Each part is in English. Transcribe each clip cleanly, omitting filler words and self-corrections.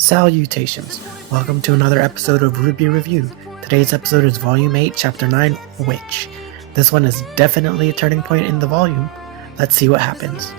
Salutations! Welcome to another episode of RWBY Review. Today's episode is Volume 8, Chapter 9, Witch. This one is definitely a turning point in the volume. Let's see what happens.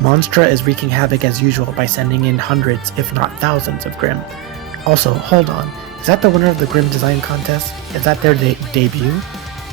Monstra is wreaking havoc as usual by sending in hundreds, if not thousands, of Grimm. Also, hold on, is that the winner of the Grimm Design Contest? Is that their debut?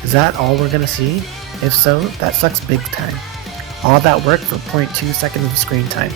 Is that all we're gonna see? If so, that sucks big time. All that work for 0.2 seconds of screen time.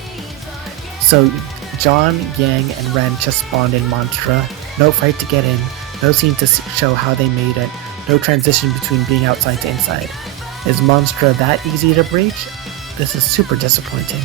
So, John, Yang, and Ren just spawned in Monstra. No fight to get in, no scene to show how they made it, no transition between being outside to inside. Is Monstra that easy to breach? This is super disappointing.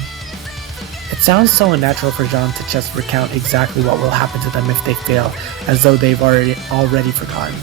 It sounds so unnatural for John to just recount exactly what will happen to them if they fail, as though they've already forgotten.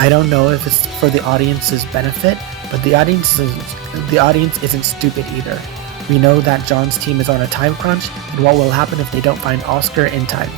I don't know if it's for the audience's benefit, but the audience isn't stupid either. We know that John's team is on a time crunch, and what will happen if they don't find Oscar in time.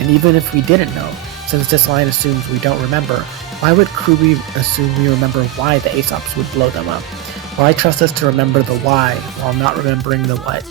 And even if we didn't know, since this line assumes we don't remember, why would RWBY assume we remember why the Aesops would blow them up? Why trust us to remember the why while not remembering the what?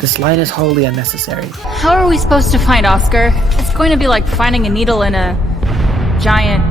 This line is wholly unnecessary. How are we supposed to find Oscar? It's going to be like finding a needle in a giant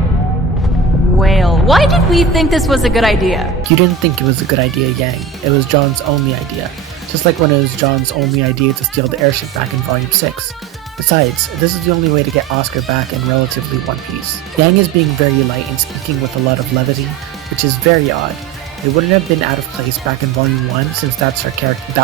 whale. Why did we think this was a good idea? You didn't think it was a good idea, Yang. It was John's only idea. Just like when it was John's only idea to steal the airship back in Volume 6. Besides, this is the only way to get Oscar back in relatively one piece. Yang is being very light and speaking with a lot of levity, which is very odd. It wouldn't have been out of place back in Volume 1 since that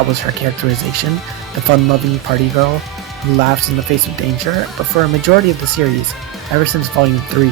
was her characterization, the fun-loving party girl who laughs in the face of danger, but for a majority of the series, ever since Volume 3,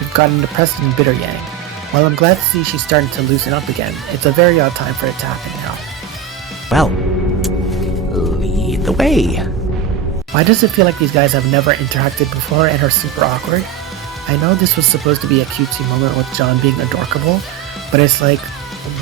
we've gotten depressed and bitter Yang. While I'm glad to see she's starting to loosen up again, it's a very odd time for it to happen now. Well, lead the way. Why does it feel like these guys have never interacted before and are super awkward? I know this was supposed to be a cutesy moment with John being adorkable, but it's like,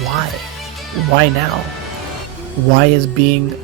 why? Why now? Why is being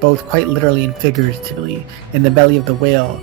both quite literally and figuratively in the belly of the whale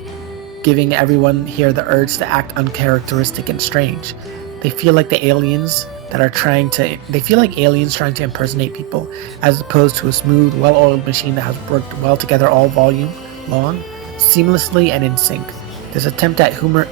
giving everyone here the urge to act uncharacteristic and strange? They feel like aliens trying to impersonate people, as opposed to a smooth, well-oiled machine that has worked well together all volume long, seamlessly and in sync. This attempt at humor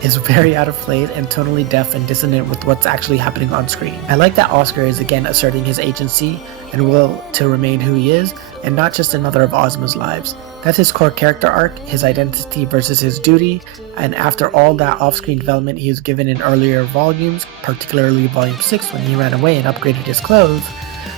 is very out of place and tonally deaf and dissonant with what's actually happening on screen. I like that Oscar is again asserting his agency and will to remain who he is, and not just another of Ozma's lives. That's his core character arc, his identity versus his duty, and after all that off-screen development he was given in earlier volumes, particularly Volume 6 when he ran away and upgraded his clothes,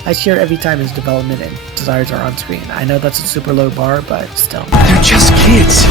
I cheer every time his development and desires are on screen. I know that's a super low bar, but still. They're just kids.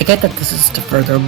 I get that this is to further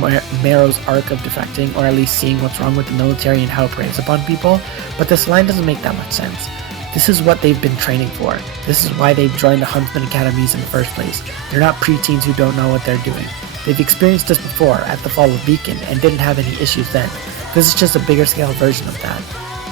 Marrow's arc of defecting, or at least seeing what's wrong with the military and how it preys upon people, but this line doesn't make that much sense. This is what they've been training for. This is why they've joined the Huntsman Academies in the first place. They're not preteens who don't know what they're doing. They've experienced this before, at the fall of Beacon, and didn't have any issues then. This is just a bigger scale version of that.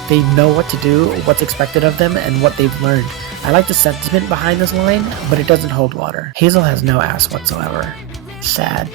They know what to do, what's expected of them, and what they've learned. I like the sentiment behind this line, but it doesn't hold water. Hazel has no ass whatsoever. Sad.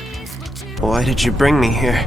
Why did you bring me here?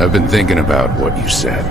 I've been thinking about what you said.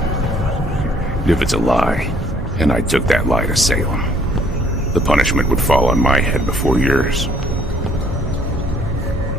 If it's a lie, and I took that lie to Salem, the punishment would fall on my head before yours.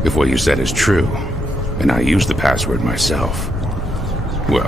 If what you said is true, and I use the password myself, well,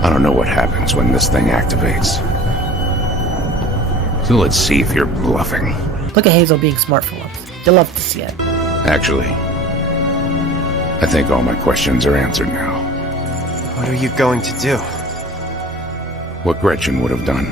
I don't know what happens when this thing activates. So let's see if you're bluffing. Look at Hazel being smart for once. You'll love to see it. Actually, I think all my questions are answered now. What are you going to do? What Gretchen would have done.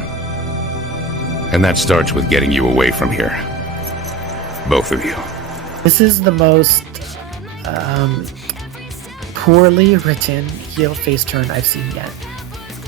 And that starts with getting you away from here. Both of you. This is the most poorly written heel face turn I've seen yet.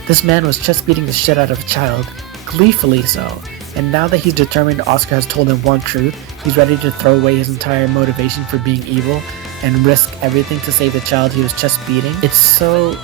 This man was just beating the shit out of a child, gleefully so, and now that he's determined Oscar has told him one truth, he's ready to throw away his entire motivation for being evil and risk everything to save the child he was just beating. It's so...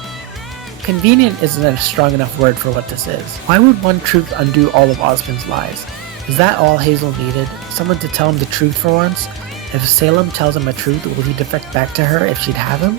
convenient isn't a strong enough word for what this is. Why would one truth undo all of Osmond's lies? Is that all Hazel needed? Someone to tell him the truth for once? If Salem tells him a truth, will he defect back to her if she'd have him?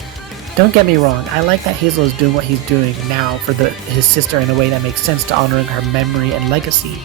Don't get me wrong, I like that Hazel is doing what he's doing now for his sister in a way that makes sense to honoring her memory and legacy.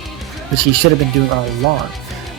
which he should have been doing all along.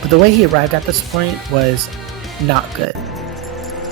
But the way he arrived at this point was not good.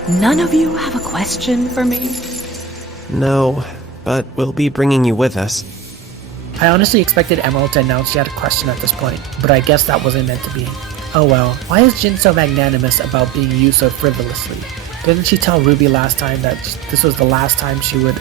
None of you have a question for me? No, but we'll be bringing you with us. I honestly expected Emerald to announce she had a question at this point, but I guess that wasn't meant to be. Oh well, why is Jin so magnanimous about being used so frivolously? Didn't she tell Ruby last time that this was the last time she would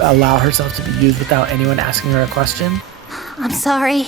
allow herself to be used without anyone asking her a question? I'm sorry.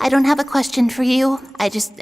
I don't have a question for you. I just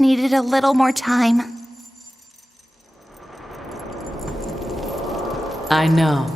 needed a little more time. I know.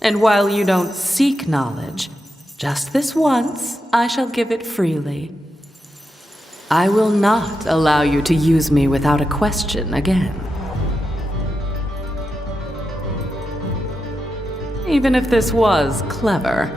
And while you don't seek knowledge, just this once, I shall give it freely. I will not allow you to use me without a question again. Even if this was clever.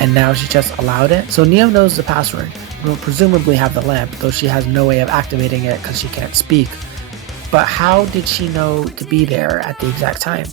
And now she just allowed it? So Neo knows the password, and will presumably have the lamp, though she has no way of activating it because she can't speak. But how did she know to be there at the exact time?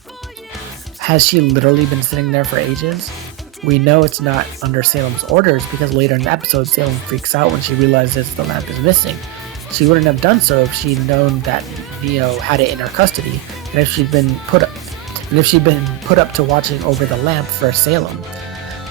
Has she literally been sitting there for ages? We know it's not under Salem's orders because later in the episode, Salem freaks out when she realizes the lamp is missing. She wouldn't have done so if she'd known that Neo had it in her custody, and if she'd been put up to watching over the lamp for Salem.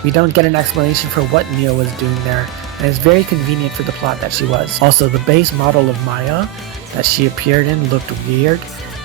We don't get an explanation for what Neo was doing there, and it's very convenient for the plot that she was. Also, the base model of Maya that she appeared in looked weird,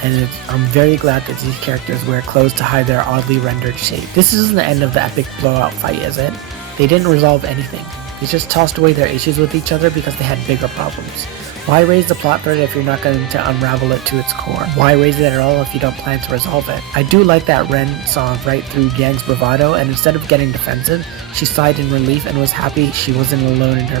and I'm very glad that these characters wear clothes to hide their oddly rendered shape. This isn't the end of the epic blowout fight, is it? They didn't resolve anything. They just tossed away their issues with each other because they had bigger problems. Why raise the plot thread if you're not going to unravel it to its core? Why raise it at all if you don't plan to resolve it? I do like that Ren saw right through Yang's bravado, and instead of getting defensive, she sighed in relief and was happy she wasn't alone in her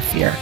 fear.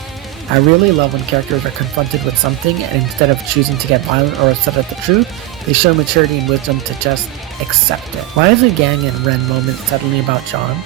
I really love when characters are confronted with something, and instead of choosing to get violent or upset at the truth, they show maturity and wisdom to just accept it. Why is the Yang and Ren moment suddenly about Jean?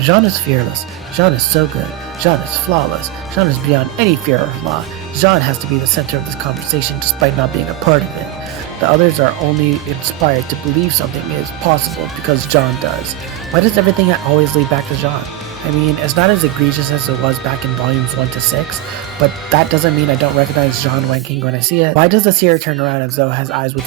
Jean is fearless. Jean is so good. Jean is flawless. Jean is beyond any fear or flaw. Jean has to be the center of this conversation despite not being a part of it. The others are only inspired to believe something is possible because Jean does. Why does everything always lead back to Jean? I mean, it's not as egregious as it was back in volumes 1 to 6, but that doesn't mean I don't recognize Jean wanking when I see it. Why does the seer turn around as though it has eyes with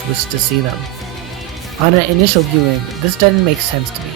which to see them? On an initial viewing, this doesn't make sense to me.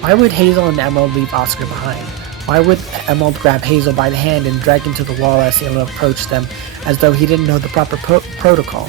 Why would Hazel and Emerald leave Oscar behind? Why would Emerald grab Hazel by the hand and drag him to the wall as Salem approached them as though he didn't know the proper protocol?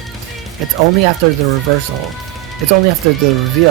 It's only after the reveal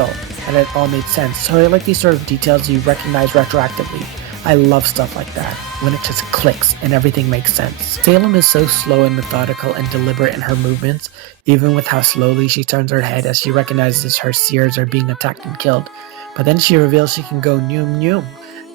that it all made sense, so I like these sort of details you recognize retroactively. I love stuff like that, when it just clicks and everything makes sense. Salem is so slow and methodical and deliberate in her movements, even with how slowly she turns her head as she recognizes her seers are being attacked and killed. But then she reveals she can go noom noom.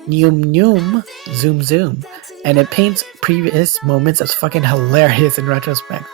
Noom noom, zoom zoom, and it paints previous moments as fucking hilarious in retrospect.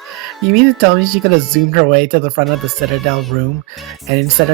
You mean to tell me she could have zoomed her way to the front of the Citadel room, and instead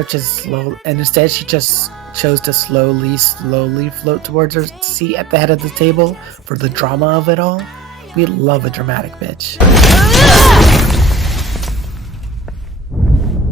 she just chose to slowly float towards her seat at the head of the table for the drama of it all? We love a dramatic bitch.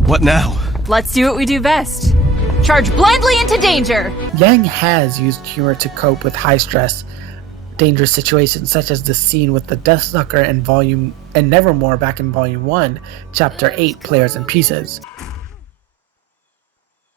What now? Let's do what we do best. Charge blindly into danger! Yang has used humor to cope with high-stress, dangerous situations such as the scene with the Deathsucker and Nevermore back in Volume 1, Chapter 8, Players and Pieces.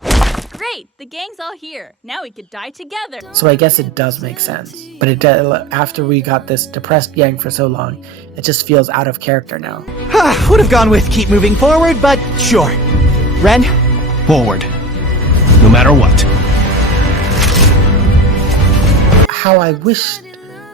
Great! The gang's all here. Now we could die together. So I guess it does make sense. But after we got this depressed Yang for so long, it just feels out of character now. Would have gone with keep moving forward, but sure. Ren, forward. No matter what. How I wished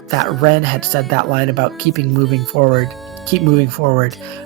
that Ren had said that line about keep moving forward,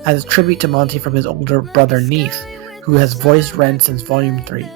as a tribute to Monty from his older brother Neith, who has voiced Ren since Volume 3.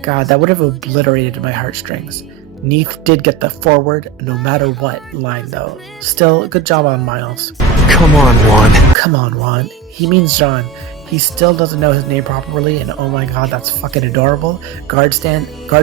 God, that would have obliterated my heartstrings. Neith did get the forward, no matter what line though. Still, good job on Miles. Come on, Juan. Come on, Juan. He means John. He still doesn't know his name properly, and oh my god, that's fucking adorable. Guard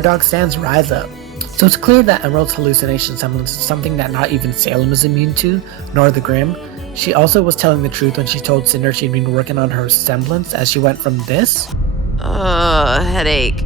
dog stands rise up. So it's clear that Emerald's hallucination semblance is something that not even Salem is immune to, nor the Grimm. She also was telling the truth when she told Cinder she'd been working on her semblance as she went from this Headache.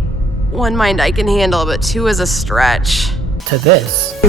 One mind I can handle, but two is a stretch. To this.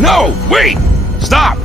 No! Wait! Stop!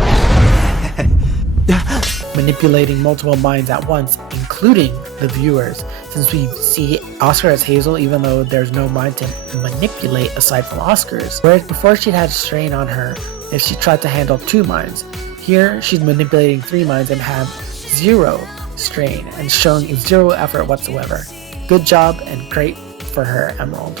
Manipulating multiple minds at once, including the viewers, since we see Oscar as Hazel even though there's no mind to manipulate aside from Oscar's. Whereas before she'd had strain on her if she tried to handle 2 minds. Here she's manipulating 3 minds and have 0 strain and showing 0 effort whatsoever. Good job and great for her, Emerald.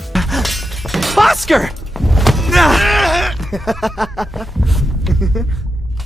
Oscar!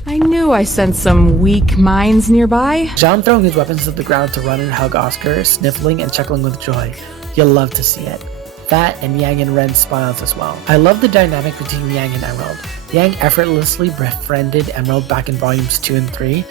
I knew I sensed some weak minds nearby. Jean throwing his weapons to the ground to run and hug Oscar, sniffling and chuckling with joy. You'll love to see it. That and Yang and Ren's smiles as well. I love the dynamic between Yang and Emerald. Yang effortlessly befriended Emerald back in volumes 2 and 3,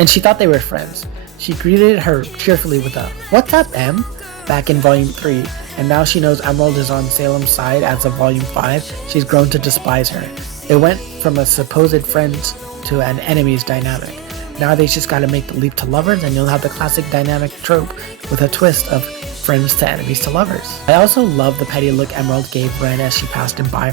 and she thought they were friends. She greeted her cheerfully with a "What's up, Em?" back in volume 3, and now she knows Emerald is on Salem's side as of volume 5. She's grown to despise her. It went from a supposed friends to an enemies dynamic. Now they just gotta make the leap to lovers, and you'll have the classic dynamic trope with a twist of friends to enemies to lovers. I also love the petty look Emerald gave Ren as she passed him by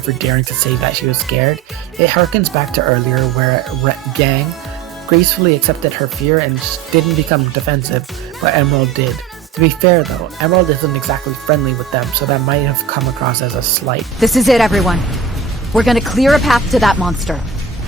for daring to say that she was scared. It harkens back to earlier where Gang gracefully accepted her fear and didn't become defensive, but Emerald did. To be fair though, Emerald isn't exactly friendly with them, so that might have come across as a slight. This is it, everyone. We're gonna clear a path to that monster.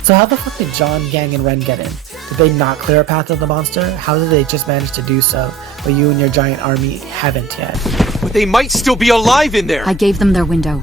So how the fuck did John, Gang, and Ren get in? Did they not clear a path to the monster? How did they just manage to do so, but you and your giant army haven't yet? But they might still be alive in there! I gave them their window.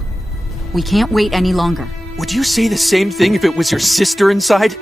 We can't wait any longer. Would you say the same thing if it was your sister inside?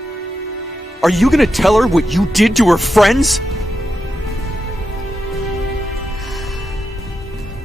Are you gonna tell her what you did to her friends?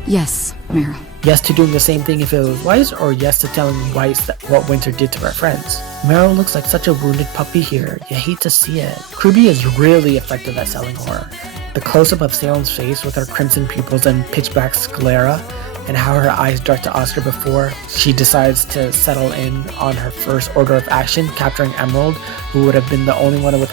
Yes, Mira. Yes to doing the same thing if it was Weiss, or yes to telling Weiss what Winter did to her friends? Meryl looks like such a wounded puppy here. You hate to see it. RWBY is really effective at selling horror. The close-up of Salem's face with her crimson pupils and pitch-black sclera, and how her eyes dart to Oscar before she decides to settle in on her first order of action, capturing Emerald, who would have been the only one with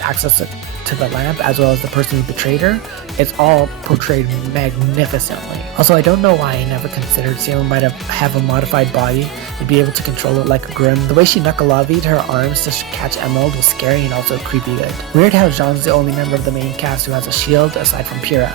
access to the lamp, as well as the person who betrayed her. It's all portrayed magnificently. Also, I don't know why I never considered Salem might have a modified body and be able to control it like a Grim. The way she knuckle-lobbied her arms to catch Emerald was scary and also creepy good. Weird how Jean's the only member of the main cast who has a shield aside from Pyrrha.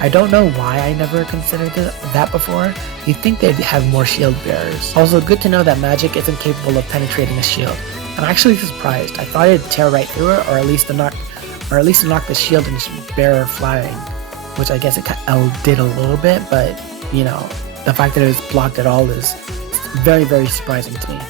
I don't know why I never considered that before. You'd think they'd have more shield bearers. Also, good to know that magic isn't capable of penetrating a shield. I'm actually surprised. I thought it'd tear right through it, or at least to knock the shield and bearer flying, which I guess it did a little bit, but you know, the fact that it was blocked at all is very, very surprising to me.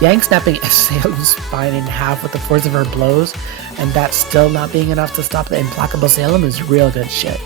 Yang snapping Salem's spine in half with the force of her blows, and that still not being enough to stop the implacable Salem is real good shit.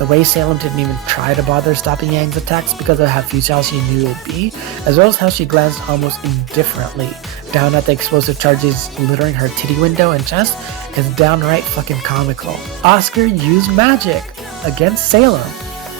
The way Salem didn't even try to bother stopping Yang's attacks because of how futile she knew it would be, as well as how she glanced almost indifferently down at the explosive charges littering her titty window and chest, is downright fucking comical. Oscar used magic against Salem.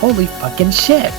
Holy fucking shit.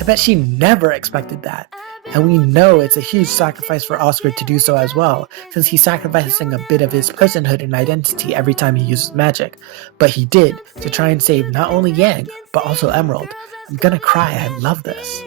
I bet she never expected that. And we know it's a huge sacrifice for Oscar to do so as well, since he's sacrificing a bit of his personhood and identity every time he uses magic. But he did, to try and save not only Yang, but also Emerald. I'm gonna cry, I love this.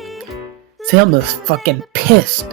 Salem is fucking pissed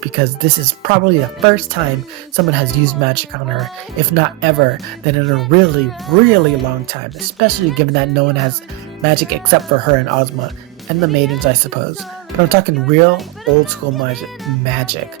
because this is probably the first time someone has used magic on her, if not ever, then in a really, really long time, especially given that no one has magic except for her and Ozma, and the maidens, I suppose. But I'm talking real, old-school magic.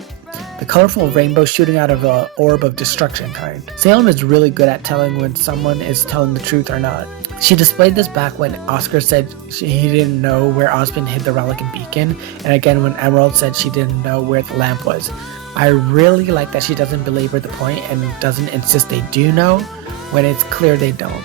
The colorful rainbow shooting out of an orb of destruction kind. Salem is really good at telling when someone is telling the truth or not. She displayed this back when Oscar said he didn't know where Osmond hid the relic and beacon, and again when Emerald said she didn't know where the lamp was. I really like that she doesn't belabor the point and doesn't insist they do know when it's clear they don't.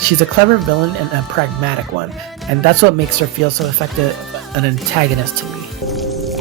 She's a clever villain and a pragmatic one, and that's what makes her feel so effective an antagonist to me.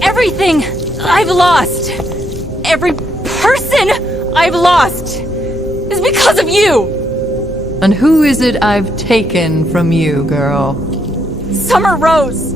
Everything I've lost, every person I've lost, is because of you! And who is it I've taken from you, girl? Summer Rose!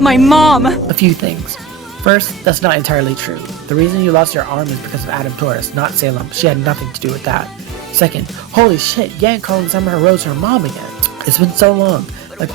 My mom! A few things. First, that's not entirely true. The reason you lost your arm is because of Adam Taurus, not Salem. She had nothing to do with that. Second, holy shit, Yang calling Summer Rose her mom again. It's been so long. Like,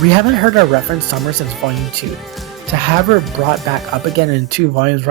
We haven't heard her reference Summer since Volume 2. To have her brought back up again in 2 volumes,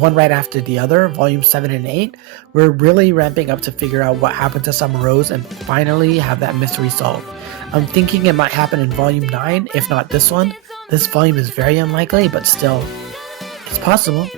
one right after the other, Volumes 7 and 8, we're really ramping up to figure out what happened to Summer Rose and finally have that mystery solved. I'm thinking it might happen in Volume 9, if not this one. This volume is very unlikely, but still, it's possible.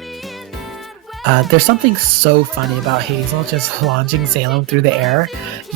There's something so funny about Hazel just launching Salem through the air,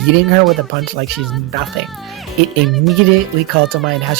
eating her with a punch like she's nothing. It immediately called to mind how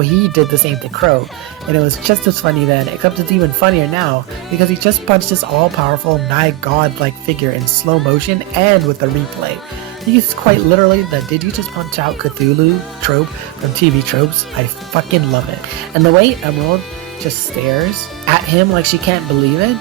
he did the same to Crow, and it was just as funny then, except it's even funnier now, because he just punched this all-powerful, nigh god-like figure in slow motion and with the replay. He's quite literally the "did you just punch out Cthulhu" trope from TV tropes. I fucking love it. And the way Emerald just stares at him like she can't believe it,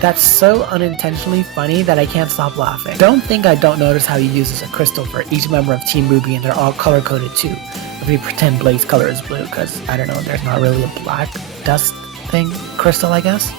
that's so unintentionally funny that I can't stop laughing. Don't think I don't notice how he uses a crystal for each member of Team RWBY, and they're all color-coded too. If we pretend Blake's color is blue, because, I don't know, there's not really a black dust thing, crystal I guess,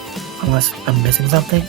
unless I'm missing something.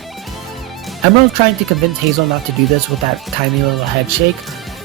Emerald trying to convince Hazel not to do this with that tiny little head shake,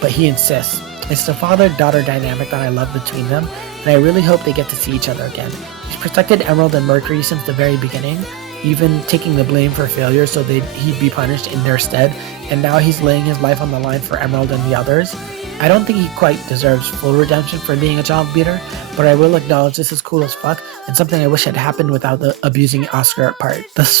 but he insists. It's the father-daughter dynamic that I love between them, and I really hope they get to see each other again. He's protected Emerald and Mercury since the very beginning, even taking the blame for failure so he'd be punished in their stead, and now he's laying his life on the line for Emerald and the others. I don't think he quite deserves full redemption for being a child beater, but I will acknowledge this is cool as fuck, and something I wish had happened without the abusing Oscar part. This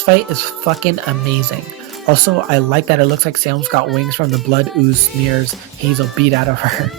fight is fucking amazing. Also, I like that it looks like Salem's got wings from the blood ooze smears Hazel beat out of her.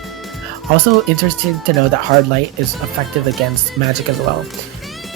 Also interesting to know that hard light is effective against magic as well.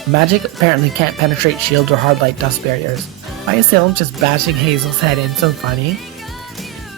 Magic apparently can't penetrate shields or hard light dust barriers. Why is Salem just bashing Hazel's head in? So funny.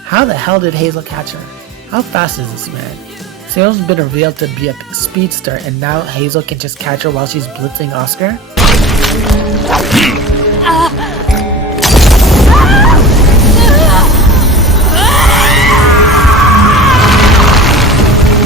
How the hell did Hazel catch her? How fast is this man? Salem's been revealed to be a speedster, and now Hazel can just catch her while she's blitzing Oscar?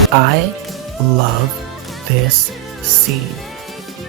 I love this scene.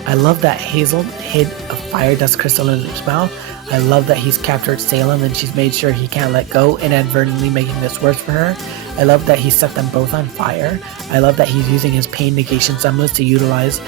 I love that Hazel hid a fire dust crystal in his mouth. I love that he's captured Salem and she's made sure he can't let go, inadvertently making this worse for her. I love that he set them both on fire. I love that he's using his pain negation semblance to utilize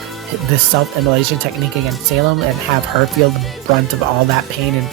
this self-immolation technique against Salem and have her feel the brunt of all that pain and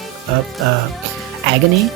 agony.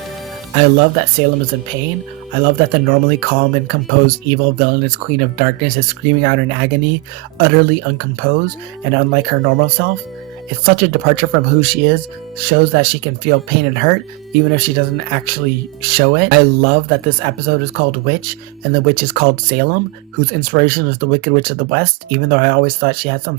I love that Salem is in pain. I love that the normally calm and composed evil villainous Queen of Darkness is screaming out in agony, utterly uncomposed and unlike her normal self. It's such a departure from who she is, shows that she can feel pain and hurt, even if she doesn't actually show it. I love that this episode is called Witch, and the witch is called Salem, whose inspiration is the Wicked Witch of the West, even though I always thought she had some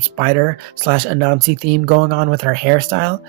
spider/Anansi theme going on with her hairstyle.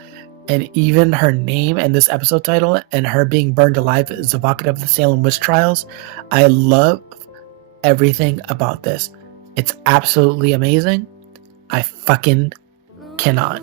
And even her name and this episode title and her being burned alive is evocative of the Salem witch trials. I love everything about this. It's absolutely amazing. I fucking cannot.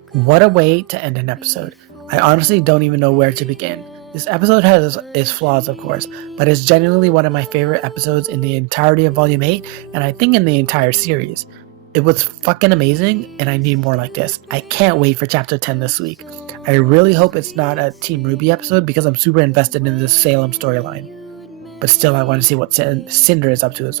What a way to end an episode. I honestly don't even know where to begin. This episode has its flaws, of course, but it's genuinely one of my favorite episodes in the entirety of Volume 8, and I think in the entire series. It was fucking amazing, and I need more like this. I can't wait for Chapter 10 this week. I really hope it's not a Team RWBY episode because I'm super invested in this Salem storyline. But still, I want to see what Cinder is up to as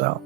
well.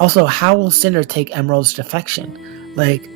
Also, how will Cinder take Emerald's defection? Like,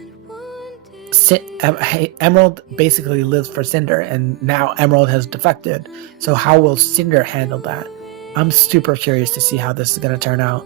Emerald basically lives for Cinder, and now Emerald has defected. So how will Cinder handle that? I'm super curious to see how this is going to turn out.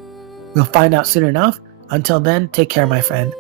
We'll find out soon enough. Until then, take care, my friend.